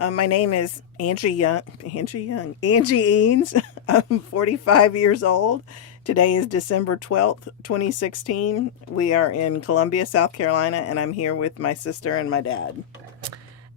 My name is Angie Young. Angie Eanes. I'm 45 years old. Today is December 12th, 2016. We are in Columbia, South Carolina, and I'm here with my sister and my dad.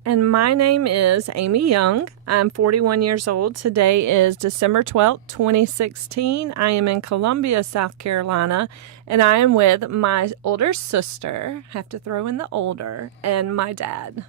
And my name is Amy Young. I'm 41 years old. Today is December 12th, 2016. I am in Columbia, South Carolina, and I am with my older sister, have to throw in the older, and my dad.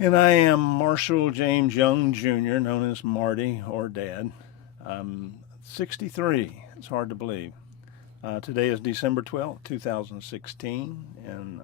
And I am Marshall James Young Jr., known as Marty or Dad. I'm 63. It's hard to believe. Today is December 12th, 2016, and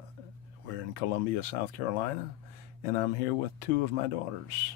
we're in Columbia, South Carolina, and I'm here with two of my daughters.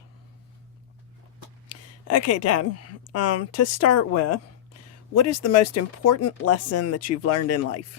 Okay, Dad. To start with, what is the most important lesson that you've learned in life?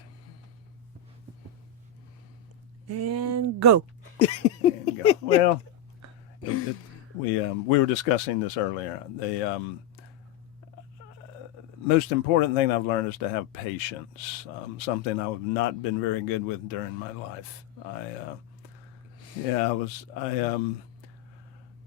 And go. And go. Well, we were discussing this earlier. The most important thing I've learned is to have patience. Something I've not been very good with during my life. I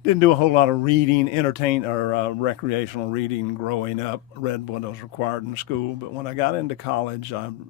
didn't do a whole lot of reading, recreational reading growing up. Read what was required in school, but when I got into college, a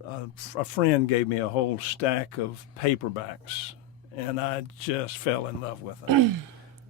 friend gave me a whole stack of paperbacks, and I just fell in love with them.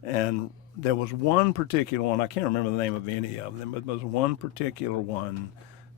And there was one particular one, I can't remember the name of any of them, but there was one particular one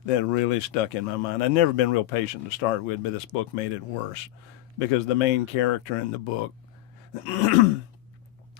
that really stuck in my mind. I'd never been real patient to start with, but this book made it worse because the main character in the book,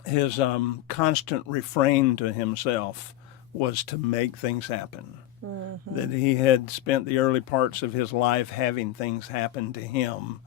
his constant refrain to himself was to make things happen. Mm-hmm. That he had spent the early parts of his life having things happen to him,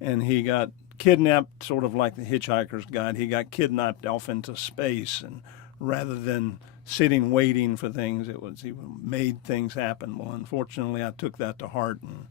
and he got kidnapped, sort of like the Hitchhiker's Guide. He got kidnapped off into space, and rather than sitting waiting for things, he made things happen. Well, unfortunately, I took that to heart, and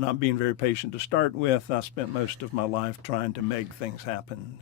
not being very patient to start with, I spent most of my life trying to make things happen.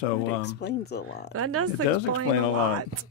That explains a lot. That does explain a lot.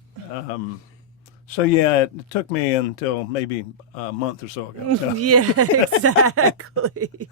It took me until maybe a month or so ago. So. Yeah, exactly.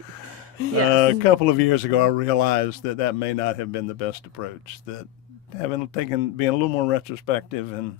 Yes. A couple of years ago, I realized that may not have been the best approach. That being a little more retrospective and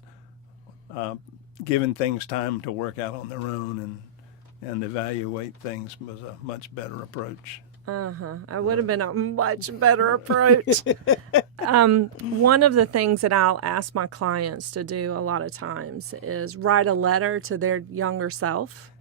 giving things time to work out on their own and evaluate things was a much better approach. I would have been a much better approach. One of the things that I'll ask my clients to do a lot of times is write a letter to their younger self.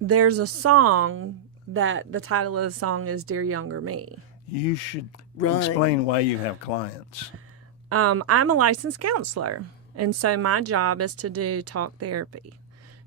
There's a song that the title of the song is Dear Younger Me. You should explain why you have clients. I'm a licensed counselor, and so my job is to do talk therapy.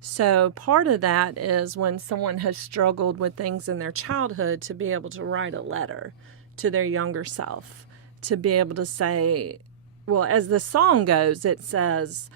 So part of that is when someone has struggled with things in their childhood to be able to write a letter to their younger self, to be able to say, well, as the song goes, it says,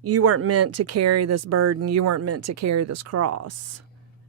you weren't meant to carry this burden, you weren't meant to carry this cross.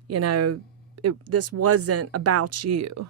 You know, this wasn't about you.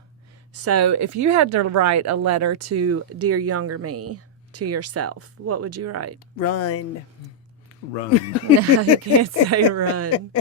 So if you had to write a letter to Dear Younger Me, to yourself, what would you write? Run. Run. No, you can't say run.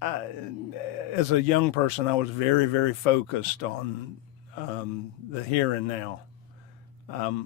As a young person, I was very, very focused on the here and now,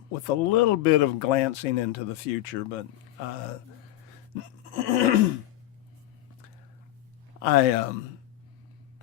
with a little bit of glancing into the future, but I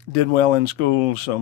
did well in school, so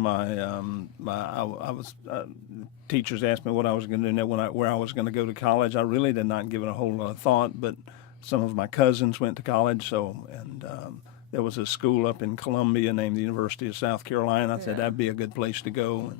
teachers asked me what I was going to do where I was going to go to college. I really did not give it a whole lot of thought, but some of my cousins went to college, there was a school up in Columbia named the University of South Carolina. I said that'd be a good place to go,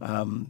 and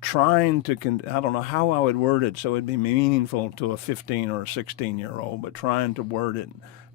trying to, I don't know how I would word it so it'd be meaningful to a 15 or a 16-year-old, but trying to word it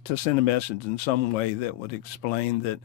to send a message in some way that would explain that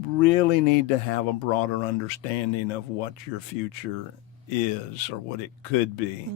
really need to have a broader understanding of what your future is or what it could be,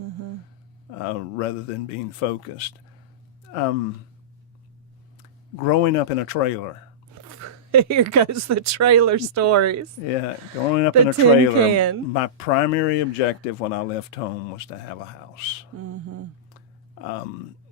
rather than being focused. Growing up in a trailer. Here goes the trailer stories. Yeah, growing up in a trailer, my primary objective when I left home was to have a house. Mm-hmm.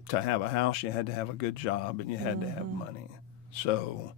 To have a house, you had to have a good job and you had to have money. So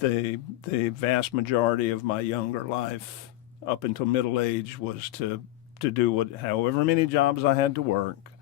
the vast majority of my younger life up until middle age was to do however many jobs I had to work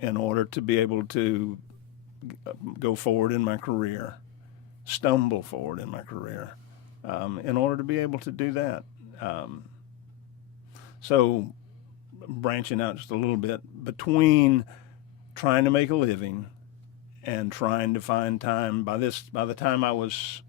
in order to be able to go forward in my career, stumble forward in my career, in order to be able to do that. So branching out just a little bit between trying to make a living and trying to find time. By the time I was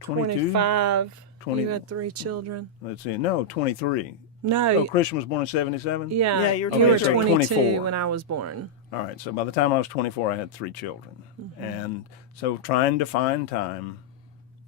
22, 25. 20, You had 3 children. let's see, no, 23. No. Oh, Christian was born in 77? Yeah. Yeah, you were You were 23. 22 24. when I was born. All right, so by the time I was 24, I had 3 children. And so trying to find time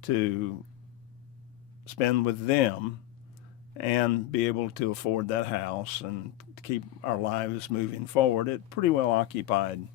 to spend with them and be able to afford that house and to keep our lives moving forward, it pretty well occupied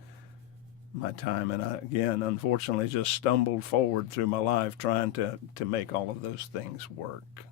my time. And I, again, unfortunately, just stumbled forward through my life trying to make all of those things work.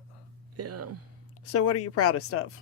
Yeah. So what are you proudest of?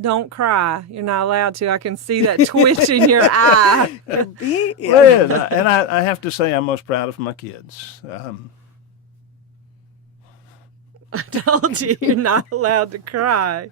Don't cry. You're not allowed to. I can see that twitch in your eye. Well, and I have to say I'm most proud of my kids. I told you you're not allowed to cry.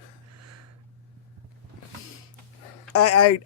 I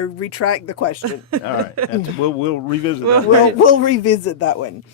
retract the question. All right, we'll revisit that. We'll revisit that one.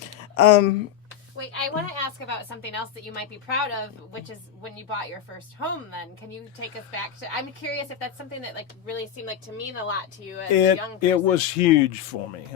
Wait, I want to ask about something else that you might be proud of, which is when you bought your first home. Then, can you take us back to? I'm curious if that's something that really seemed like to mean a lot to you as a young person. It was huge for me.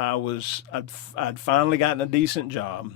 I'd finally gotten a decent job.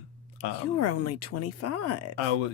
You were only 25. I was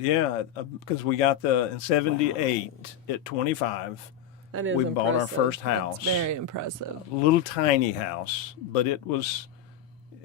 because we got in '78 at 25. That is We impressive. bought our first house. That's very impressive. Little tiny house, but it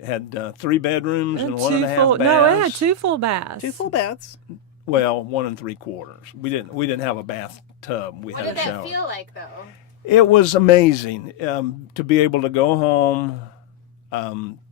had 3 bedrooms and 1.5 baths. No, it had 2 full baths. 2 full baths. Well, 1 3/4. We didn't have a bathtub. We What had did a that shower. feel like, though? It was amazing to be able to go home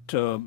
to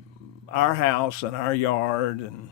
our house and our yard. And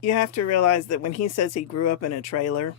You have to realize that when he says he grew up in a trailer,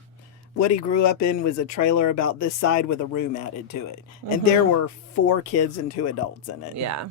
what he grew up in was a trailer about this side with a room added to it. And there were 4 kids and 2 adults in it. Yeah.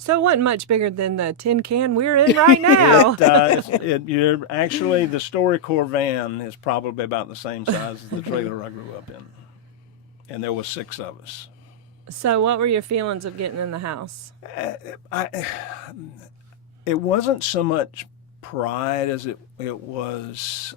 So it wasn't much bigger than the tin can we're in right now. Actually, the StoryCorps van is probably about the same size as the trailer I grew up in, and there was 6 of us. So what were your feelings of getting in the house? It wasn't so much pride as it was,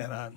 and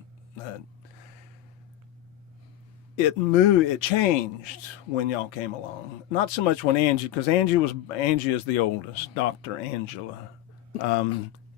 it moved. It changed when y'all came along. Not so much when Angie, because Angie is the oldest, Dr. Angela.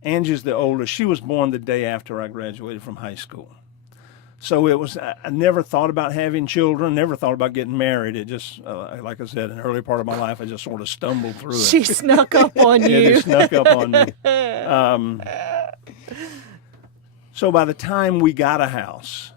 Angie's the oldest. She was born the day after I graduated from high school. So I never thought about having children, never thought about getting married. It just, like I said, in the early part of my life, I just sort of stumbled through it. She snuck up on you. It snuck up on me. So by the time we got a house,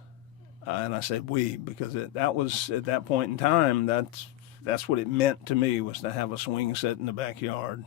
and I said we, because that was, at that point in time, that's what it meant to me, was to have a swing set in the backyard.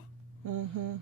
Mm-hmm.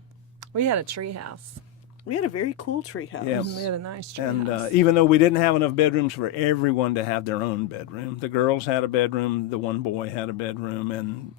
We had a tree house. We had a very cool tree house. Yeah. We had a nice tree And house. even though we didn't have enough bedrooms for everyone to have their own bedroom, the girls had a bedroom, the one boy had a bedroom, and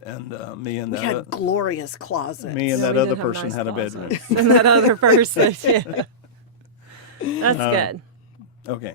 me and We had glorious closets. me and Yeah, that we other did have person nice had a bedroom. closets. And that other person, yeah. That's good. Okay.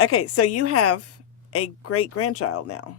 Okay, so you have a great-grandchild now.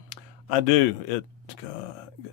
I do.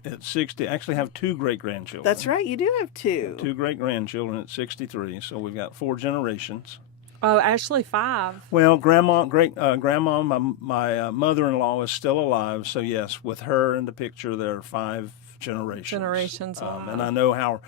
At 60, I actually have 2 great-grandchildren. That's right, you do have 2. 2 great-grandchildren at 63, so we've got 4 generations. Oh, actually 5. Well, grandma, my mother-in-law is still alive, so yes, with her in the picture, there are 5 generations. Wow. And I know how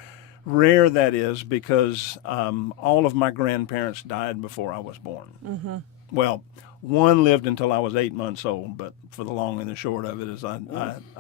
rare that is because all of my grandparents died before I was born. Mm-hmm. Well, one lived until I was 8 months old, but for the long and the short of it is I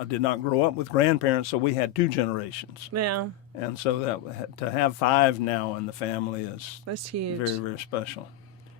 did not grow up with grandparents, so we had 2 generations. Yeah. And so that to have 5 now in the family is That's huge. very, very special.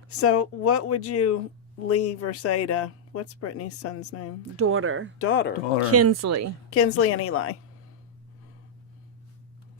So what would you leave or say to, what's Brittany's son's name? Daughter. Daughter. Kinsley. Kinsley and Eli.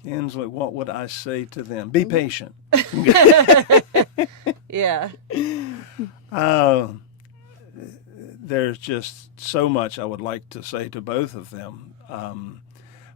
Kinsley, what would I say to them? Be patient. Yeah. there's just so much I would like to say to both of them.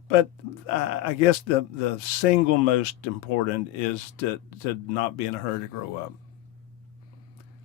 But I guess the single most important is to not be in a hurry to grow up.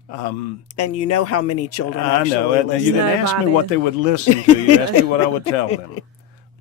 And you know how many children I actually know. And you listen. didn't ask me Nobody. what they would listen to. You asked me what I would tell them.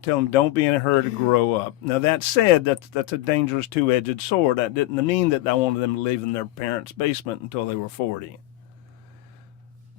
Tell them, don't be in a hurry to grow up. Now, that said, that's a dangerous two-edged sword. That didn't mean that I wanted them to live in their parents' basement until they were 40.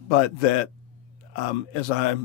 But that, as I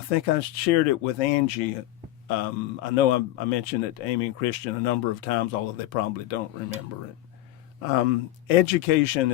think I shared it with Angie. I know I mentioned it to Amy and Christian a number of times, although they probably don't remember it. Education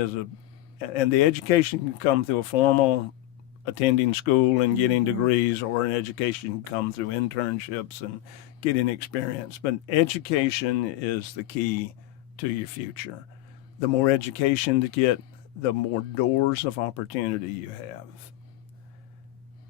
and the education can come through a formal attending school and getting degrees, or an education can come through internships and getting experience. But education is the key to your future. The more education to get, the more doors of opportunity you have.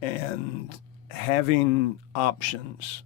And having options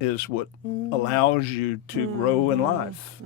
is what allows you to grow in life.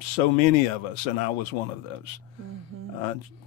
So many of us, and I was one of those,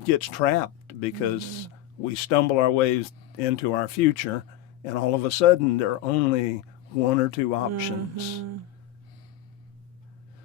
gets trapped because we stumble our ways into our future, and all of a sudden there are only one or two options.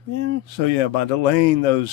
Yeah. So yeah, by delaying the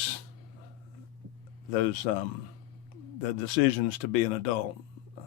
decisions to be an adult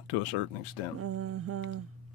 to a certain extent.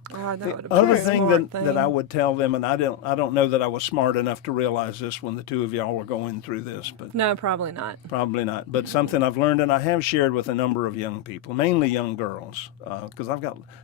Oh, that The would have other been a thing smart that I would tell them, and I don't know that I was smart enough to realize this when the two of y'all were going through this, but No, probably not. probably not. But something I've learned, and I have shared with a number of young people, mainly young girls, because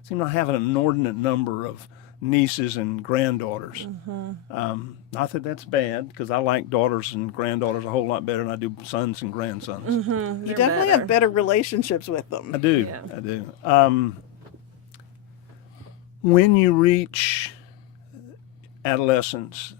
seem to have an inordinate number of nieces and granddaughters. Not that that's bad, because I like daughters and granddaughters a whole lot better than I do sons and grandsons. You definitely have better relationships with them. I do. Yeah. I do. When you reach adolescence,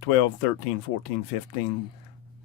12, 13, 14, 15,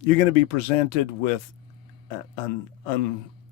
you're going to be presented with an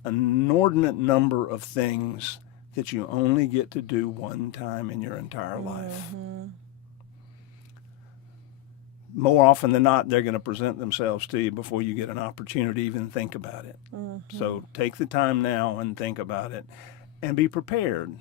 inordinate number of things that you only get to do one time in your entire life. More often than not, they're going to present themselves to you before you get an opportunity to even think about it. So take the time now and think about it, and be prepared,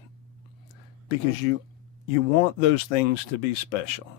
because you want those things to be special.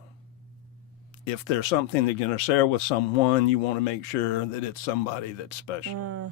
If there's something that you're going to share with someone, you want to make sure that it's somebody that's special.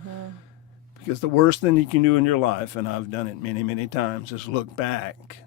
Because the worst thing you can do in your life, and I've done it many, many times, is look back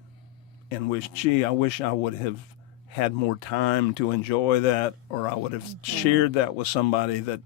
and wish, gee, I wish I would have had more time to enjoy that, or I would have shared that with somebody that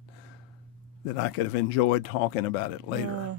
I could have enjoyed talking about it later.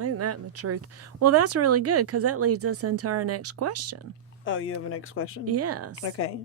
Ain't that the truth? Well, that's really good, because that leads us into our next question. Oh, you have a next question? Yes. Okay.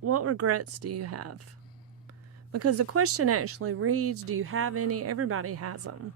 What regrets do you have? Because the question actually reads, do you have any? Everybody has them.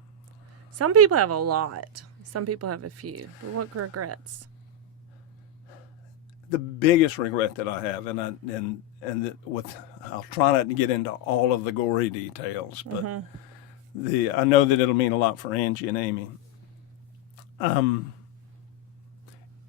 Some people have a lot. Some people have a few. But what regrets? The biggest regret that I have, I'll try not to get into all of the gory details, but I know that it'll mean a lot for Angie and Amy.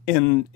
In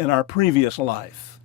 our previous life,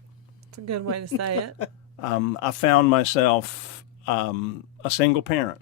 It's a good way to say it. I found myself a single parent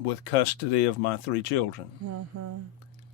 with custody of my 3 children,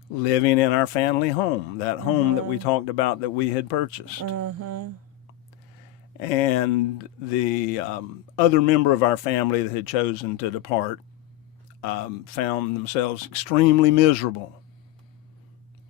living in our family home, that home that we talked about that we had purchased. And the other member of our family that had chosen to depart found themselves extremely miserable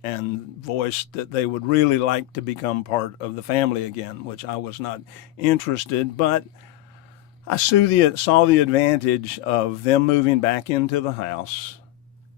and voiced that they would really like to become part of the family again, which I was not interested. But I saw the advantage of them moving back into the house.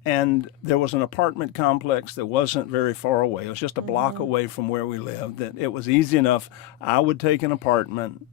And there was an apartment complex that wasn't very far away. It was just a block away from where we lived. That it was easy enough. I would take an apartment.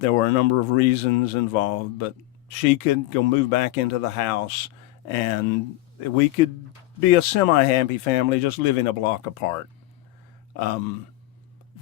There were a number of reasons involved, but she could go move back into the house, and we could be a semi-happy family just living a block apart.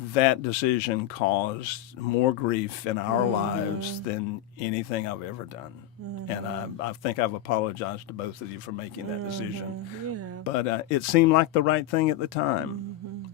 That decision caused more grief in our lives than anything I've ever done. And I think I've apologized to both of you for making that decision. Yeah. But it seemed like the right thing at the time.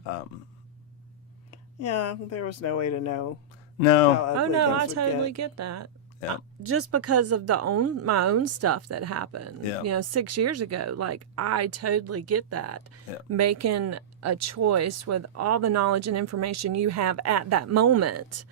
Yeah, there was no way to know. No, how Oh, ugly no, things I would totally get. get that. just because of my own stuff that happened, Yeah. 6 years ago. Like, I totally get that. Yeah. Making a choice with all the knowledge and information you have at that moment.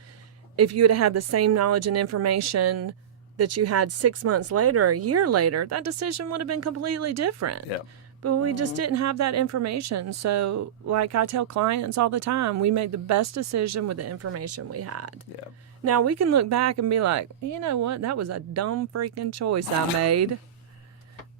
If you had the same knowledge and information that you had 6 months later, a year later, that decision would have been completely different. Yeah. But we just didn't have that information. So, like I tell clients all the time, we made the best decision with the information we had. Yeah. Now, we can look back and be like, you know what? That was a dumb freaking choice I made.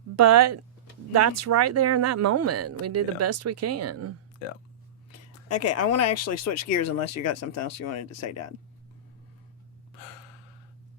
But that's right there in that moment. We did the best we can. Yeah. Okay, I want to actually switch gears unless you got something else you wanted to say, Dad.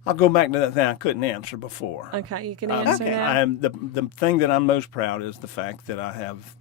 I'll go back to that thing I couldn't answer before. Okay, you can answer that. I am the thing that I'm most proud is the fact that I have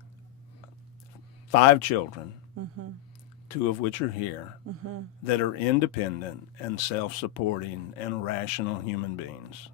5 children, 2 of which are here, that are independent and self-supporting and rational human beings.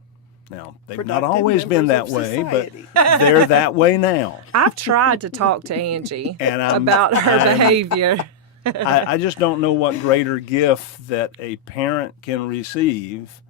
Now, they've not Productive always been that members of way, but society. they're that way now. I've tried to talk to Angie And about her behavior. I just don't know what greater gift that a parent can receive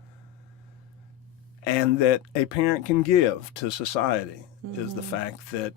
and that a parent can give to society is the fact that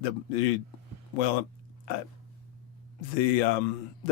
the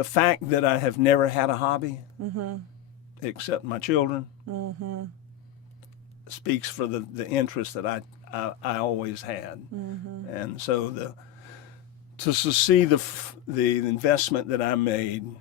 fact that I have never had a hobby except my children speaks for the interest that I always had, and so to see the investment that I made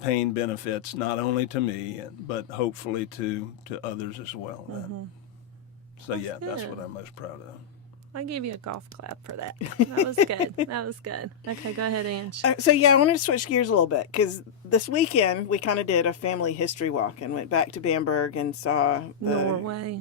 paying benefits not only to me but hopefully to others as well. So that's what I'm most proud of. I give you a golf clap for that. That was good. That was good. Okay, go ahead, Ange. So I wanted to switch gears a little bit because this weekend we kind of did a family history walk and went back to Bamberg and saw Norway,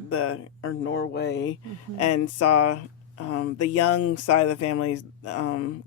and saw the Young side of the family's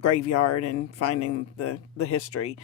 graveyard and finding the history.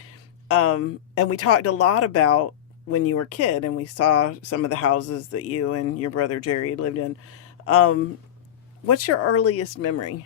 And we talked a lot about when you were a kid, and we saw some of the houses that you and your brother Jerry lived in. What's your earliest memory?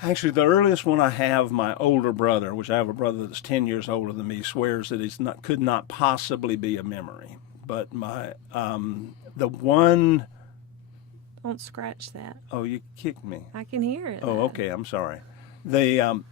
Actually, the earliest one I have, my older brother, which I have a brother that's 10 years older than me, swears that could not possibly be a memory. But my the one. Don't scratch that. Oh, you kicked me. I can hear it. Oh, okay. I'm sorry. The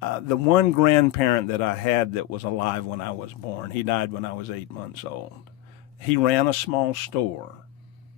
one grandparent that I had that was alive when I was born, he died when I was 8 months old. He ran a small store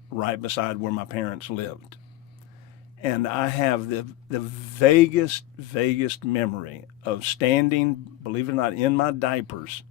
right beside where my parents lived. And I have the vaguest memory of standing, believe it or not, in my diapers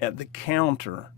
at the counter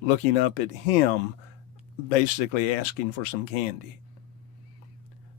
looking up at him, basically asking for some candy.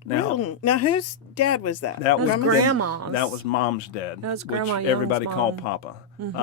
Now whose dad was that? That was Grandma's. That was Mom's dad. That was Grandma which Young's everybody mom. called Papa. His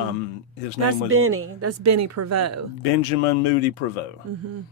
name That's was Benny. That's Benny Prevost. Benjamin Moody Prevost.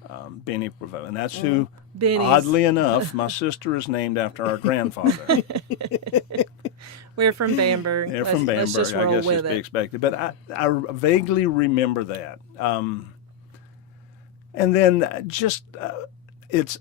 Benny Prevost, and that's who. Benny's. Oddly enough, my sister is named after our grandfather. We're from Bamberg. They're from Bamberg. Let's just roll I guess with it's to be it. expected. But I vaguely remember that. And then just it's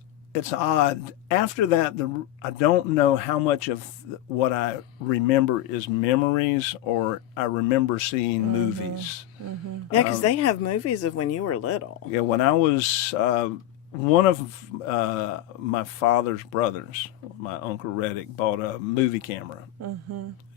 odd. After that, I don't know how much of what I remember is memories or I remember seeing movies. Yeah, because they have movies of when you were little. Yeah, when I was one of my father's brothers, my Uncle Reddick, bought a movie camera,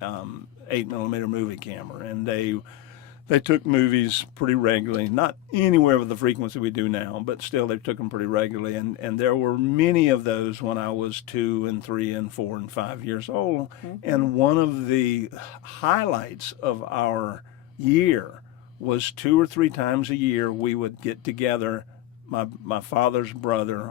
8mm movie camera, and they took movies pretty regularly, not anywhere with the frequency we do now, but still they took them pretty regularly. And there were many of those when I was 2 and 3 and 4 and 5 years old. And one of the highlights of our year was 2 or 3 times a year we would get together, my father's brother,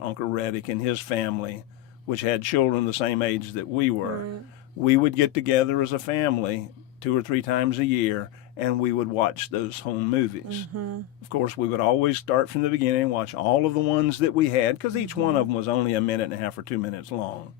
Uncle Reddick, and his family, which had children the same age that we were. We would get together as a family 2 or 3 times a year, and we would watch those home movies. Of course, we would always start from the beginning, watch all of the ones that we had, because each one of them was only 1.5 minutes or 2 minutes long.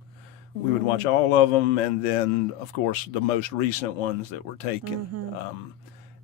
We would watch all of them, and then, of course, the most recent ones that were taken.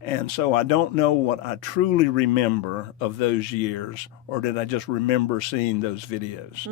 And so I don't know what I truly remember of those years, or did I just remember seeing those videos?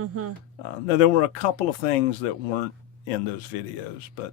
Now, there were a couple of things that weren't in those videos, but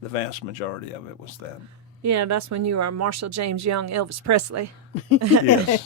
the vast majority of it was that. Yeah, that's when you were Marshall James Young, Elvis Presley. Yes.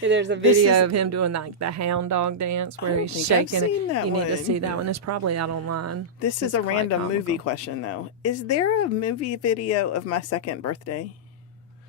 There's a video of him doing like the hound dog dance where he's think I've shaking. seen that You need to one. see that one. It's probably out online. This is It's a quite random movie comical. question, though. Is there a movie video of my second birthday?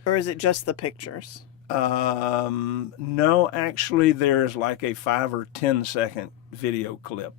Or is it just the pictures? No, actually, there's like a 5 or 10 second video clip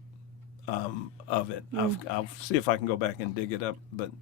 of it. I'll see if I can go back and dig it up, but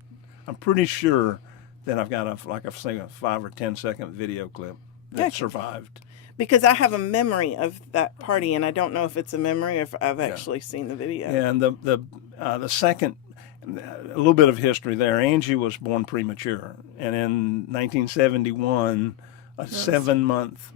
I'm pretty sure that I've got a 5 or 10 second video clip that Okay. survived. Because I have a memory of that party, and I don't know if it's a memory or if I've actually seen the video. And the second, a little bit of history there. Angie was born premature, and in 1971, a 7-month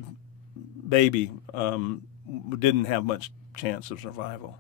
baby didn't have much chance of survival.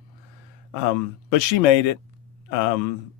But she made it.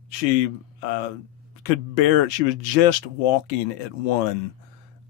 She could bear it. She was just walking at 1.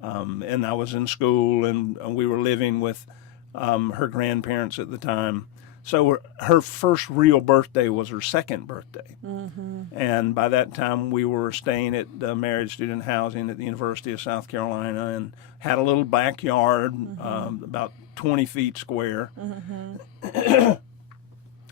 And I was in school, and we were living with her grandparents at the time. So her first real birthday was her second birthday. Mm-hmm. And by that time, we were staying at married student housing at the University of South Carolina and had a little backyard, about 20 feet square. Mm-hmm.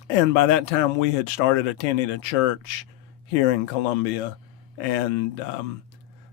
And by that time, we had started attending a church here in Columbia. And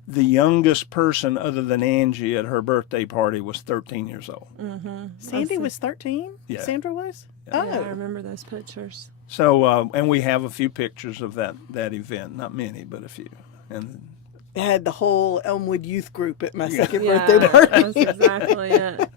the youngest person other than Angie at her birthday party was 13 years old. Mm-hmm. Sandy was 13? Yeah. Sandra was? Yeah, I Oh. remember those pictures. So, and we have a few pictures of that event. Not many, but a few. And I had the whole Elmwood youth group at my second Yeah, birthday party. that's exactly it.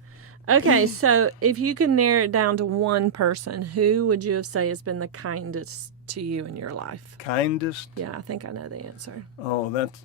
Okay, so if you could narrow it down to one person, who would you say has been the kindest to you in your life? kindest. Yeah, I think I know the answer. Oh, that's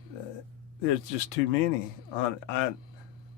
there's just too many. There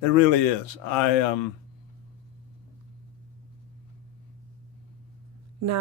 really is. Now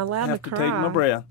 allowed have to to cry. take my breath.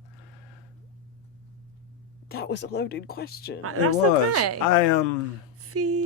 That was a loaded question. That's it was. okay.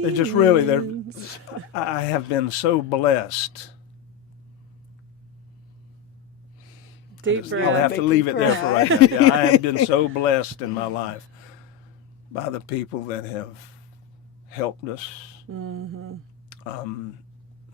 They're just really Feelings. I have been so blessed. Deep I'll breath. have to Make leave you it there for cry. right now. Yeah, I have been so blessed in my life by the people that have helped us.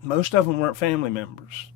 Most of them weren't family members.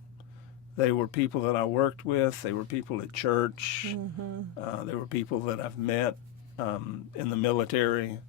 They were people that I worked with. They were people at church. They were people that I've met in the military.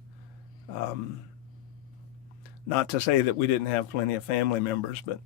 Not to say that we didn't have plenty of family members, but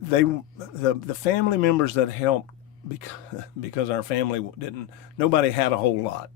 the family members that helped because our family nobody had a whole lot.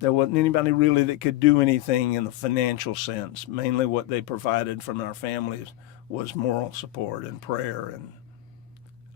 There wasn't anybody really that could do anything in the financial sense. Mainly what they provided from our families was moral support and prayer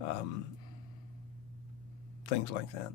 and things like that.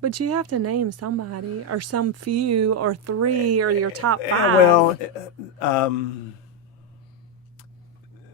But you have to name somebody, or some few, or 3, or your top 5. Well,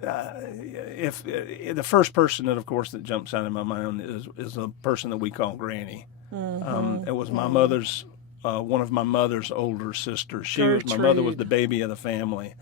if the first person that, of course, that jumps out of my mind is a person that we call Granny. It was my mother's, one of my mother's older sisters. My mother was the baby of the family,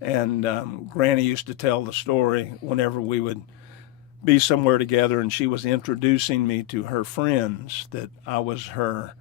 and Granny used to tell the story whenever we would be somewhere together, and she was introducing me to her friends that I was her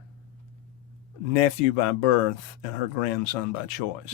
nephew by birth and her grandson by choice.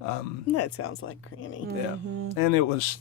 That sounds like Granny. Yeah, and it was.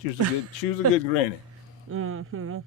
She was a good granny. You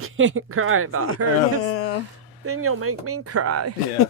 can't cry about her. 'Cause then you'll make me cry. Yeah.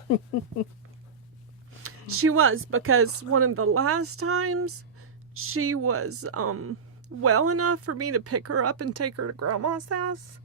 She was, because one of the last times she was well enough for me to pick her up and take her to Grandma's house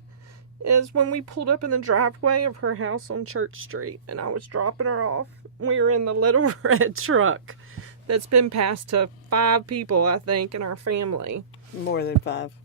is when we pulled up in the driveway of her house on Church Street, and I was dropping her off. We were in the little red truck that's been passed to 5 people, I think, in our family. More than 5.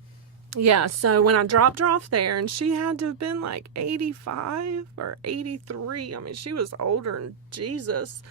Yeah, so when I dropped her off there, and she had to have been like 85 or 83. I mean, she was older than Jesus.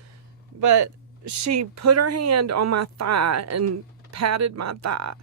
But she put her hand on my thigh and patted my thigh.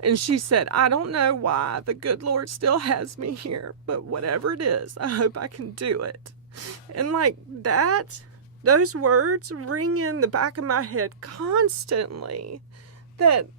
And she said, "I don't know why the good Lord still has me here, but whatever it is, I hope I can do it." And like that, those words ring in the back of my head constantly. That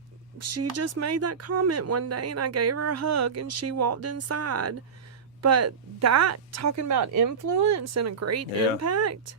she just made that comment one day, and I gave her a hug, and she walked inside. But that, talking about influence and a great impact,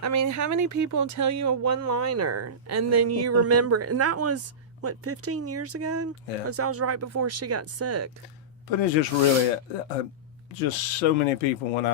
I mean, how many people tell you a one-liner and then you remember it? And that was, 15 years ago? Yeah. Because that was right before she got sick. But it's just really, just so many people when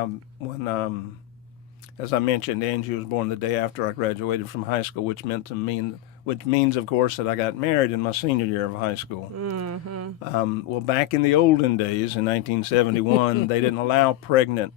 as I mentioned, Angie was born the day after I graduated from high school, which means, of course, that I got married in my senior year of high school. Mm-hmm. Well, back in the olden days, in 1971, they didn't allow pregnant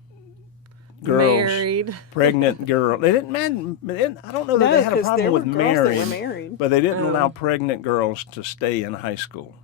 girls. Pregnant girls. They didn't. I don't know that they had a problem with married, but they didn't allow pregnant girls to stay in high school.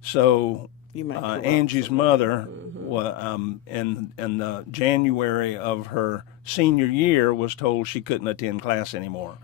So Angie's mother, in January of her senior year, was told she couldn't attend class anymore.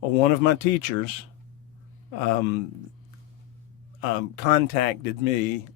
Well, one of my teachers contacted me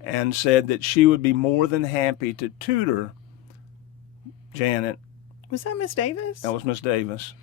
and said that she would be more than happy to tutor Janet. Was that Miss Davis? That was Miss Davis.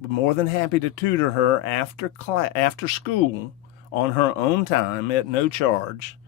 More than happy to tutor her after school on her own time at no charge,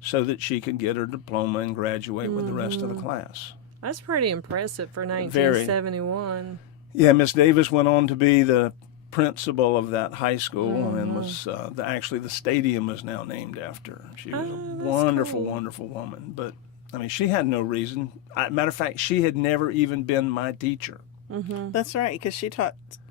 so that she could get her diploma and graduate with the rest of the class. That's pretty impressive for 1971. Yeah, Miss Davis went on to be the principal of that high school, and was actually the stadium is now named after her. She was a wonderful, wonderful woman. But I mean, she had no reason. Matter of fact, she had never even been my teacher. Mm-hmm. That's right, because she taught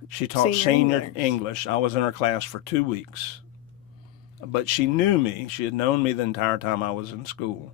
senior English. I was in her class for 2 weeks. But she knew me. She had known me the entire time I was in school.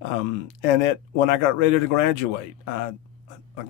When I got ready to graduate,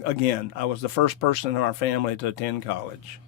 again, I was the first person in our family to attend college.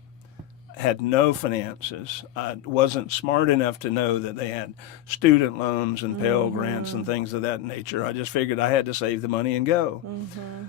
Had no finances. I wasn't smart enough to know that they had student loans and Pell Grants and things of that nature. I just figured I had to save the money and go. Mm-hmm.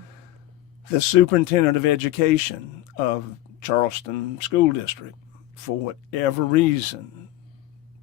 The superintendent of education of Charleston School District, for whatever reason,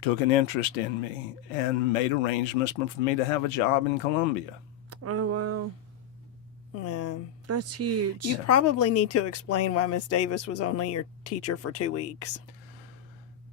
took an interest in me and made arrangements for me to have a job in Columbia. Oh, wow. Yeah. That's huge. You probably need to explain why Miss Davis was only your teacher for 2 weeks.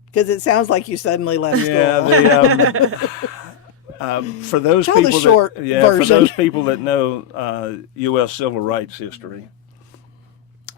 Because it sounds like you suddenly left school. For those Tell people the short version. For those people that know U.S. civil rights history,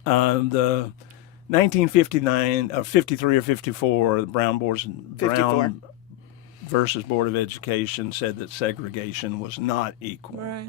the 1959, 53 or 54, the Brown versus Board of Education said that segregation was not equal. Right.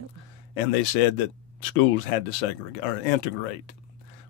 And they said that schools had to segregate or integrate.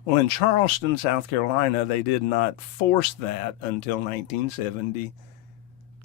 Well, in Charleston, South Carolina, they did not force that until 1970.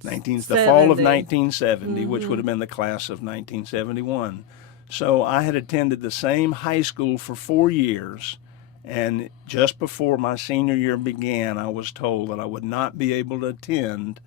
The fall of 1970, which would have been the class of 1971. So I had attended the same high school for 4 years, and just before my senior year began, I was told that I would not be able to attend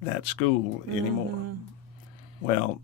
that school anymore. Well,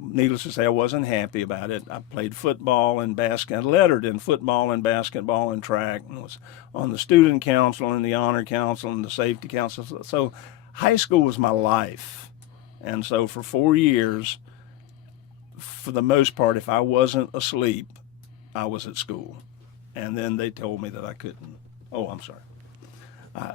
needless to say, I wasn't happy about it. I played football and I lettered in football and basketball and track, and was on the student council and the honor council and the safety council. So high school was my life. And so for 4 years, for the most part, if I wasn't asleep, I was at school. And then they told me that I couldn't. Oh, I'm sorry.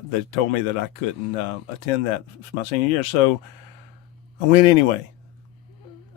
They told me that I couldn't attend that my senior year. So I went anyway.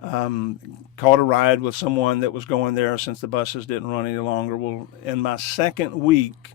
Caught a ride with someone that was going there since the buses didn't run any longer. Well, in my second week,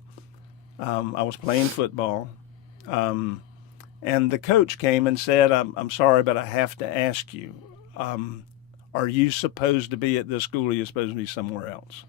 I was playing football. And the coach came and said, I'm sorry, but I have to ask you, are you supposed to be at this school or are you supposed to be somewhere else?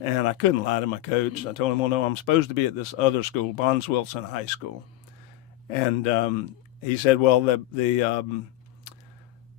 And I couldn't lie to my coach. I told him, well, no, I'm supposed to be at this other school, Bonds Wilson High School. And he said, well, the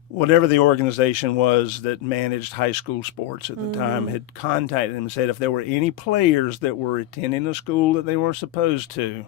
whatever the organization was that managed high school sports at the time had contacted him and said if there were any players that were attending a school that they weren't supposed to,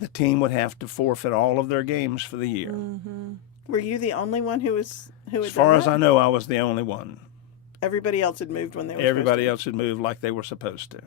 the team would have to forfeit all of their games for the year. Mm-hmm. Were you the only one who had as far as I know, I was the only one. Everybody else had moved when they were Everybody else had moved like they were supposed to,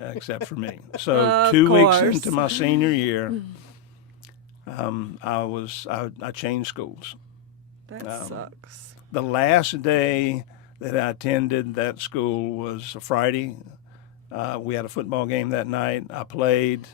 except for me. So 2 weeks into my senior year, I changed schools. That sucks. The last day that I attended that school was a Friday. We had a football game that night. I played,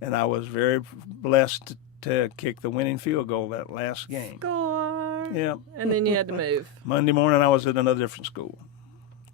and I was very blessed to kick the winning field goal that last game. Score. Yeah. And then you had to move. Monday morning, I was at another different school.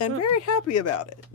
And very happy about it.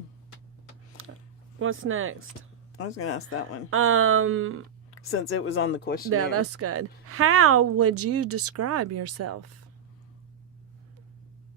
What's next? I was going to ask that one. Since it was on the questionnaire. Yeah, that's good. How would you describe yourself?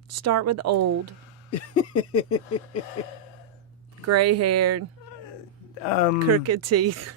Start with old. Gray-haired. Crooked teeth.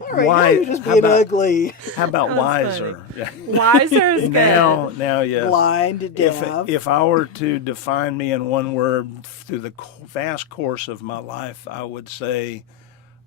All right, now you're just being ugly. How about That's wiser? Wiser is good. Now, yes. Blind, deaf. If I were to define me in one word through the vast course of my life, I would say,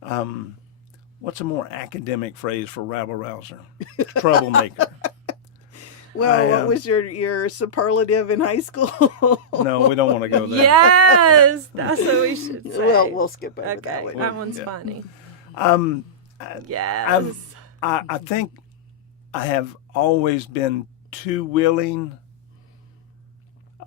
what's a more academic phrase for rabble-rouser? Troublemaker. Well, what was your superlative in high school? No, we don't want to go there. Yes, that's what we should say. Well, we'll skip over that Okay, one. that one's Yeah. funny. I've, Yes. I think I have always been too willing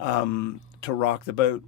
to rock the boat.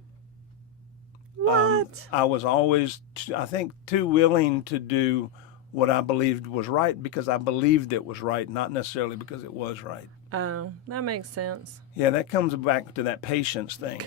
What? I was always, I think, too willing to do what I believed was right because I believed it was right, not necessarily because it was right. Oh, that makes sense. Yeah, that comes back to that patience thing.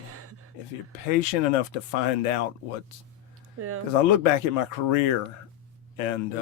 If you're patient enough to find out what's, Yeah. because I look back at my career, and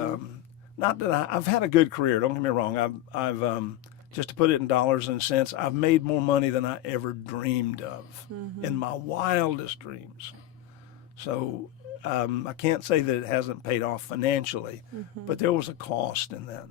not that I've had a good career. Don't get me wrong. I've just to put it in dollars and cents, I've made more money than I ever dreamed of in my wildest dreams. So I can't say that it hasn't paid off financially, but there was a cost in that.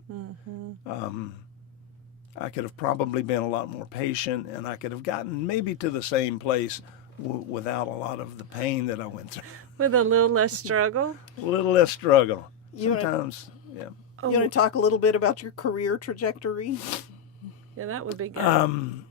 I could have probably been a lot more patient, and I could have gotten maybe to the same place without a lot of the pain that I went through. With a little less struggle. A little less struggle. You wanna- Sometimes, yeah. You want to talk a little bit about your career trajectory? Yeah, that would be good.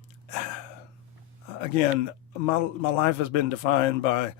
Again, my life has been defined by,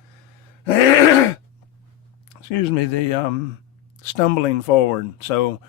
excuse me, the stumbling forward. So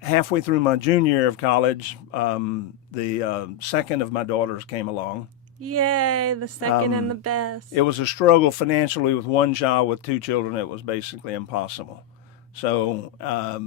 halfway through my junior year of college, the second of my daughters came along. Yay, the second and the best. It was a struggle financially with one child. With two children, it was basically impossible. So I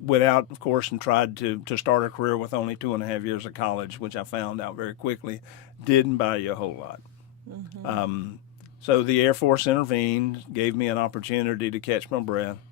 went out, of course, and tried to start a career with only 2.5 years of college, which I found out very quickly didn't buy you a whole lot. So the Air Force intervened, gave me an opportunity to catch my breath.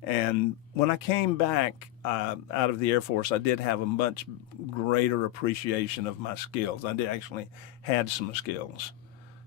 And when I came back out of the Air Force, I did have a much greater appreciation of my skills. I did actually had some skills.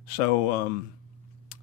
So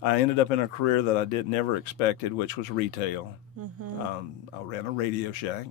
I ended up in a career that I never expected, which was retail. I ran a Radio Shack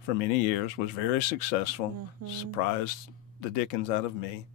for many years, was very successful, surprised the dickens out of me.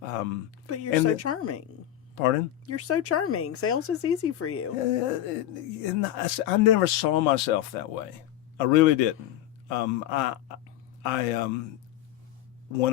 But you're so charming. Pardon? You're so charming. Sales is easy for you. And I never saw myself that way. I really didn't. When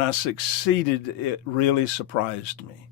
I succeeded, it really surprised me.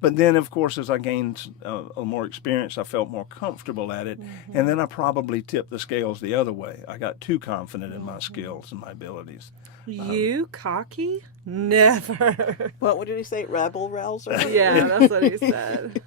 But then, of course, as I gained more experience, I felt more comfortable at it. And then I probably tipped the scales the other way. I got too confident in my skills and my abilities. You cocky? Never. What did he say? Rebel rouser? Yeah, that's what he said.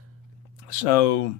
So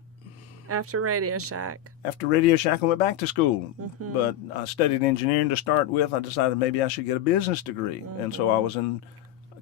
After Radio Shack. after Radio Shack, I went back to school. But I studied engineering to start with. I decided maybe I should get a business degree. And so I was in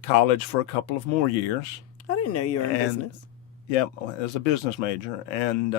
college for a couple of more years. I didn't know you were in business. Yeah, as a business major. And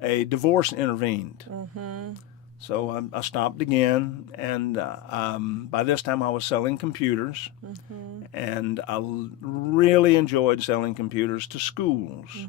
a divorce intervened. So I stopped again, and by this time I was selling computers, and I really enjoyed selling computers to schools,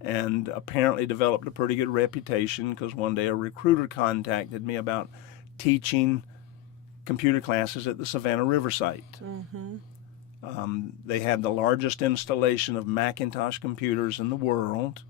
and apparently developed a pretty good reputation because one day a recruiter contacted me about teaching computer classes at the Savannah River site. They had the largest installation of Macintosh computers in the world.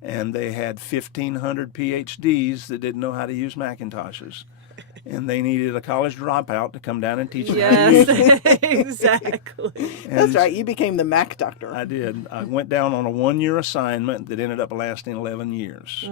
And they had 1,500 PhDs that didn't know how to use Macintoshes. And they needed a college dropout to come down and teach them how to use them. Yes, exactly. That's right. You became the Mac doctor. I did. I went down on a 1-year assignment that ended up lasting 11 years.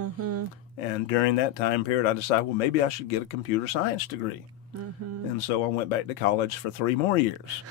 And during that time period, I decided, well, maybe I should get a computer science degree. And so I went back to college for 3 more years.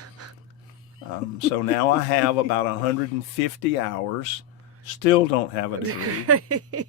So now I have about 150 hours Still don't have a degree.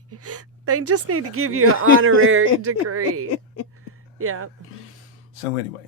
They just need to give you an honorary degree. Yeah. So anyway.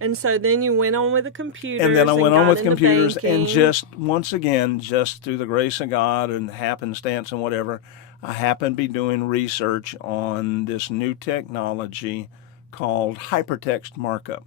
And so then you went on with the computers. And then I went on got with into computers, and banking. just, once again, just through the grace of God and happenstance and whatever, I happened to be doing research on this new technology called hypertext markup,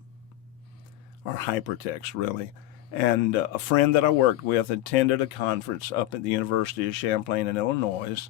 or hypertext, really. And a friend that I worked with attended a conference up at the University of Champlain in Illinois,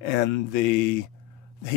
and he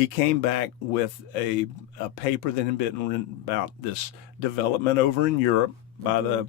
came back with a paper that had been written about this development over in Europe by the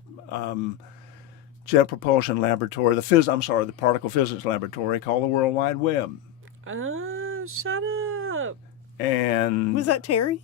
Jet Propulsion Laboratory, the Particle Physics Laboratory, called the World Wide Web. Oh, shut up. And Was that Terry?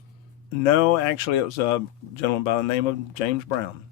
no, actually, it was a gentleman by the name of James Brown.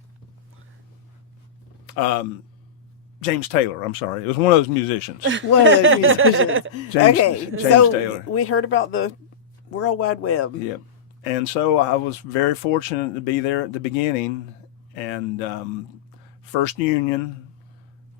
James Taylor, I'm sorry. It was one of those musicians. One of those musicians. James so Taylor. we heard about the World Wide Web. Yep. And so I was very fortunate to be there at the beginning. And First Union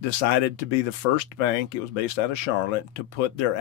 decided to be the first bank, it was based out of Charlotte, to put their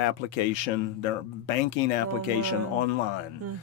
banking application online.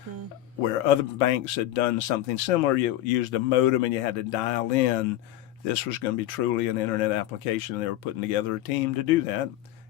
Where other banks had done something similar, you used a modem and you had to dial in. This was going to be truly an internet application. They were putting together a team to do that,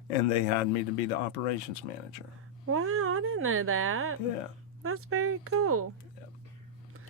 and they hired me to be the operations manager. Wow, I didn't know that. Yeah. That's very cool.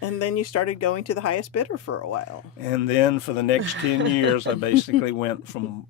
And then you started going to the highest bidder for a while. And then for the next 10 years, I basically went from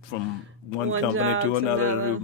one company job to another, another.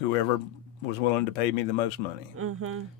whoever was willing to pay me the most money.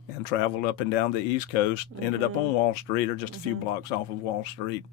And traveled up and down the East Coast, ended up on Wall Street, or just a few blocks off of Wall Street.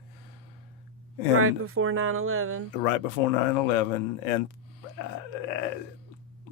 And Right before 9/11. Right before 9/11. And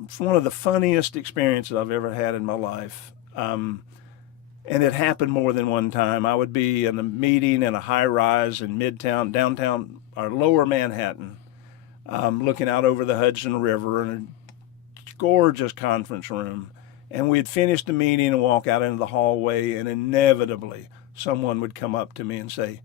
it's one of the funniest experiences I've ever had in my life. And it happened more than one time. I would be in a meeting in a high-rise in Midtown, downtown, or lower Manhattan, looking out over the Hudson River in a gorgeous conference room. And we'd finish the meeting and walk out into the hallway, and inevitably someone would come up to me and say,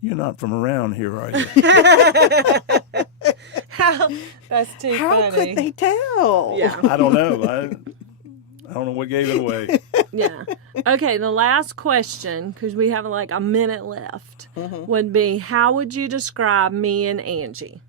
"You're not from around here, are you?" That's too How funny. could they tell? Yeah. I don't know. I don't know what gave it away. Yeah. Okay, the last question, because we have like a minute left, would be, how would you describe me and Angie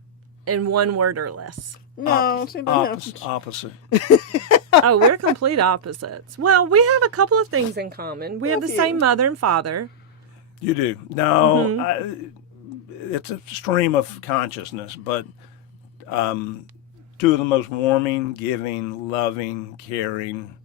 in one word or less? No, she doesn't. Opposite. Oh, we're complete opposites. Well, we have a couple of things in common. We have the few. same mother and father. You do. No, it's a stream of consciousness, but two of the most warming, giving, loving, caring,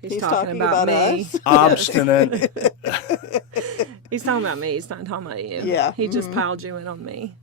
He's talking about me. us. obstinate. He's talking about me. He's not talking about you. Yeah. He just piled you in on me.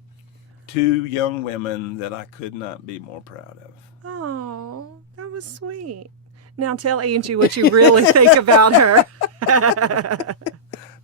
Two young women that I could not be more proud of. Oh, that was sweet. Now tell Angie what you really think about her.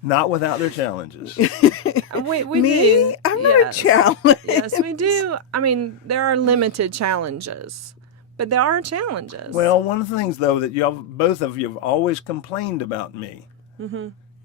Not without their challenges. We Me? do. I'm not a Yes. challenge. Yes, we do. I mean, there are limited challenges, but there are challenges. Well, one of the things, though, that both of you have always complained about me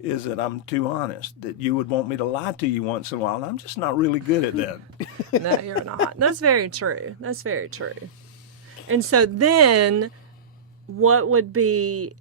is that I'm too honest, that you would want me to lie to you once in a while, and I'm just not really good at that. No, you're not. That's very true. That's very true. And so then, what would be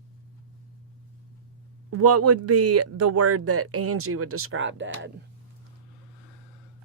the word that Angie would describe Dad?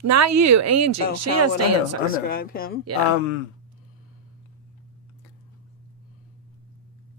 Not you, Angie. Oh, she how has would to I answer. describe him? Yeah.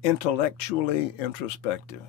Intellectually introspective.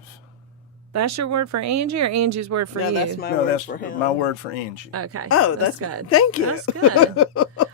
That's your word for Angie, or Angie's word for No, you? that's my No, word that's for him. my word for Angie. Okay. Oh, that's that's- good. thank you. That's good.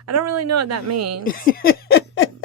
I don't really know what that means,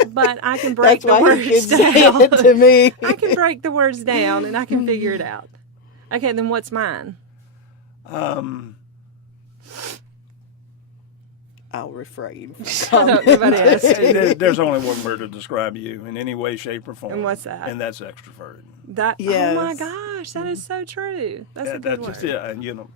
but I can break That's the why he words keeps saying it down. to me. I can break the words down, and I can figure it out. Okay, then what's mine? I'll refrain. Nobody asked you. There's only one word to describe you in any way, shape, or form. And what's that? And that's extroverted. That. Oh my Yes. gosh, that is so true. That's a good That's word. just it. And you know,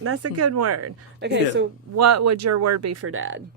That's a good word. Okay, Yeah. so what would your word be for Dad?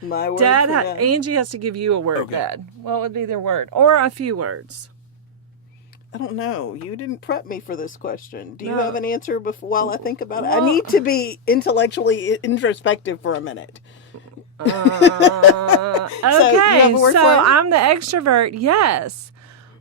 My word Dad, for that. Angie has to give you a word, Okay. Dad. What would be their word? Or a few words. I don't know. You didn't prep me for this question. Do you No. have an answer before while I think about it? I Well- need to be intellectually introspective for a minute. Okay, have a word so for it? I'm the extrovert. Yes.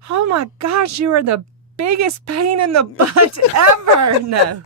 Oh my gosh, you are the biggest pain in the butt ever. No.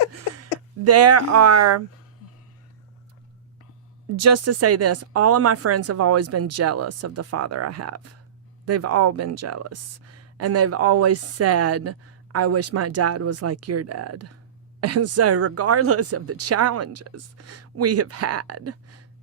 There are, just to say this, all of my friends have always been jealous of the father I have. They've all been jealous. And they've always said, I wish my dad was like your dad. And so regardless of the challenges we have had,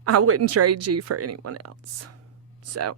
I wouldn't trade you for anyone else. So,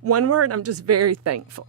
one word, I'm just very thankful.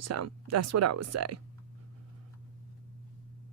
So, that's what I would say.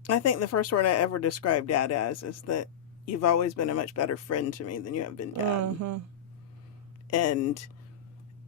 I think the first word I ever described Dad as is that you've always been a much better friend to me than you have been Dad. Mm-hmm. And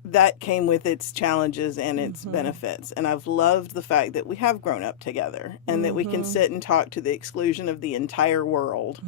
that came with its challenges and its benefits. And I've loved the fact that we have grown up together and that we can sit and talk to the exclusion of the entire world.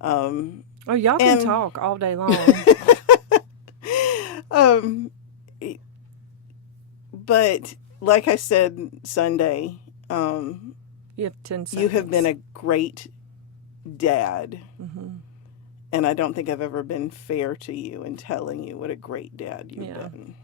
Oh, y'all can talk all day long. But like I said Sunday, You have 10 seconds. you have been a great dad. And I don't think I've ever been fair to you in telling you what a great dad you've been.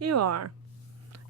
You are.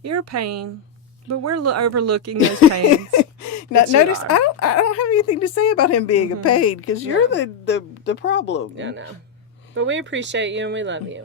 You're a pain, but we're overlooking those pains. Now, you notice are. I don't have anything to say about him being a pain because you're the problem. I know. But we appreciate you and we love you.